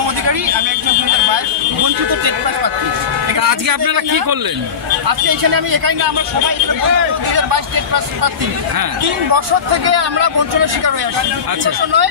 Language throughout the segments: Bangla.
উত্তম অধিকারী, আমি একজন 2022 বঞ্চিত টেট পাস প্রার্থী। আজকে আপনারা কি করলেন? আজকে এখানে আমি একাই না, আমরা সবাই 2022 টেট পাস প্রার্থী। 3 বছর থেকে আমরা বঞ্চনার শিকার হয়ে আসছি। 3 বছর নয়,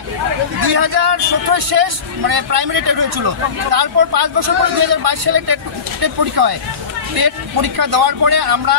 2017 শেষ মানে প্রাইমারি টেট হয়েছিল, তারপর 5 বছর পরে 2022 সালে টেট পরীক্ষা হয়। টেট পরীক্ষা দেওয়ার পরে আমরা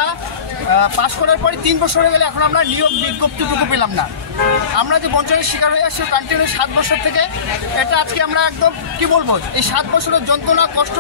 পাশ করার পরে 3 বছর হয়ে গেলে এখন আমরা নিয়োগ বিজ্ঞপ্তিটুকু পেলাম না। আমরা যে বঞ্চনার শিকার হয়ে আসছি কন্টিনিউ 7 বছর থেকে, এটা আজকে আমরা একদম কি বলবো, এই 7 বছরের যন্ত্রণা কষ্ট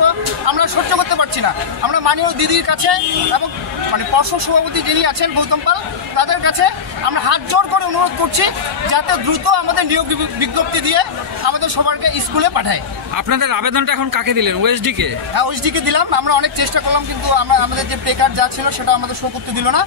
আমরা সহ্য করতে পারছি না। আমরা মাননীয় দিদির কাছে এবং মানে পর্ষদ সভাপতি যিনি আছেন গৌতম পাল, তাদের কাছে আমরা হাত জোর করে অনুরোধ করছি যাতে দ্রুত আমাদের নিয়োগ বিজ্ঞপ্তি দিয়ে আমাদের সবাইকে স্কুলে পাঠায়। আপনাদের আবেদনটা এখন কাকে দিলেন? ওএসডি কে? হ্যাঁ, ওএসডি কে দিলাম। আমরা অনেক চেষ্টা করলাম কিন্তু আমাদের যে প্লেকার্ড যা ছিল সেটা আমাদের শো করতে দিল না।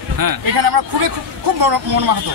এখানে আমরা খুব মর্মাহত।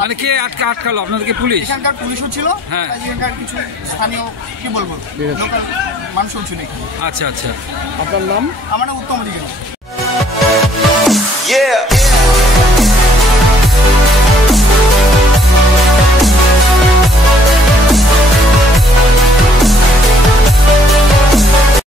মানে কে আটকালো আপনাদেরকে? পুলিশ? এখানকার পুলিশও ছিল, এখানকার কিছু স্থানীয় কি বলবো লোকাল মানুষও ছিল এখানে। আচ্ছা আচ্ছা, আপনার নাম? আমার নাম উত্তম অধিকারী।